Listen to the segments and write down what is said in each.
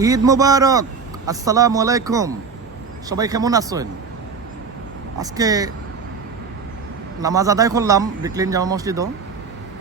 ঈদ মুবারক, আসসালামু আলাইকুম। সবাই কেমন আছেন? আজকে নামাজ আদায় করলাম বিকলিন জামা মসজিদও।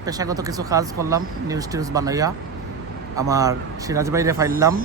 পেশাগত কিছু কাজ করলাম, নিউজ টিউজ বানাইয়া আমার সিরাজ বাইরে ফাইলাম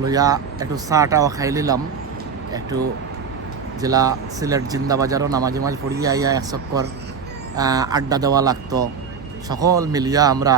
লইয়া একটু চাটাও খাই নিলাম। একটু জেলা সিলেট জিন্দাবাজারও নামাজ মাজ পড়িয়ে আইয়া এক চক্কর আড্ডা দেওয়া লাগতো। সকল মিলিয়া আমরা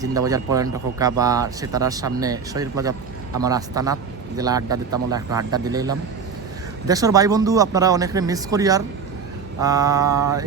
জিন্দাবাজার পয়েন্ট হোকা বা সেতারার সামনে শহীদ প্লাজা আমার আস্তানাত জেলা আড্ডা দিতাম, হলো একটু আড্ডা দিলাম। দেশের ভাই বন্ধু আপনারা অনেকে মিস করি, আর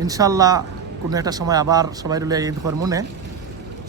ইনশাল্লাহ কোনো একটা সময় আবার সবাই রইলে ঈদ কর মনে।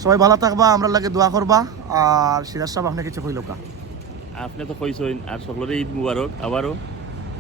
সবাই ভালো থাকবা, আমরা লাগে দোয়া করবা। আর সিরাজ সাহেব আপনি কিছু কইল কা? আপনি তো কইসইন আর সকলের ঈদ মুবারক আবারও।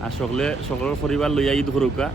আর সকলের পরিবার লইয়া ঈদ করুকা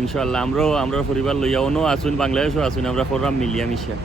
ইনশাল্লাহ। আমরা পরিবার লইয়া অন্য আসুন, বাংলাদেশও আসুন, আমরা করলাম মিলিয়া মিশিয়া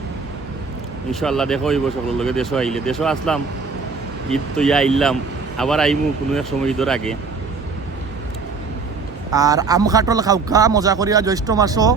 ইনশাল্লাহ। দেখো হইব সকলের লগে, দেশও আইলে দেশও আসলাম, ঈদ তো ইয়া আইলাম, আবার আইমু কোনো এক সময় ঈদের আগে। আর আম খাটল খাউকা মজা করিয়া জ্যৈষ্ঠ মাসও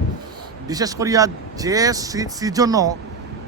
বিশেষ করিয়া যে সিজনও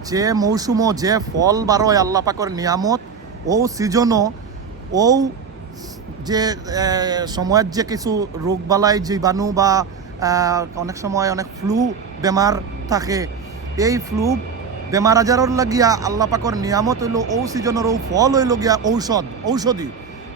যে মৌসুমও যে ফল বারোয় আল্লাহ পাকর নিয়ামত ও সিজনও ও যে সময়ের যে কিছু রোগবালাই জীবাণু বা অনেক সময় অনেক ফ্লু বেমার থাকে, এই ফ্লু বেমার আজারর লাগিয়া আল্লাহ পাকর নিয়ামত হইল ও সিজনের ও ফল হইল গিয়া ঔষধি।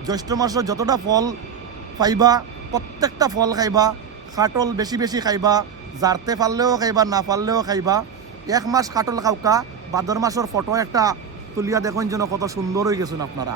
জ্যৈষ্ঠ মাসে যতটা ফল পাইবা প্রত্যেকটা ফল খাইবা, খাটল বেশি বেশি খাইবা, জারতে পারলেও খাইবা না পারলেও খাইবা। এক মাস খাটল খাওকা, ভাদ্র মাসের ফটো একটা তুলিয়া দেখুন যেন কত সুন্দর হয়ে গেছেন আপনারা।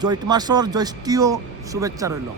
জ্যৈষ্ঠ মাসের জ্যৈষ্ঠীয় শুভেচ্ছা রইল।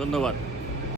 ধন্যবাদ।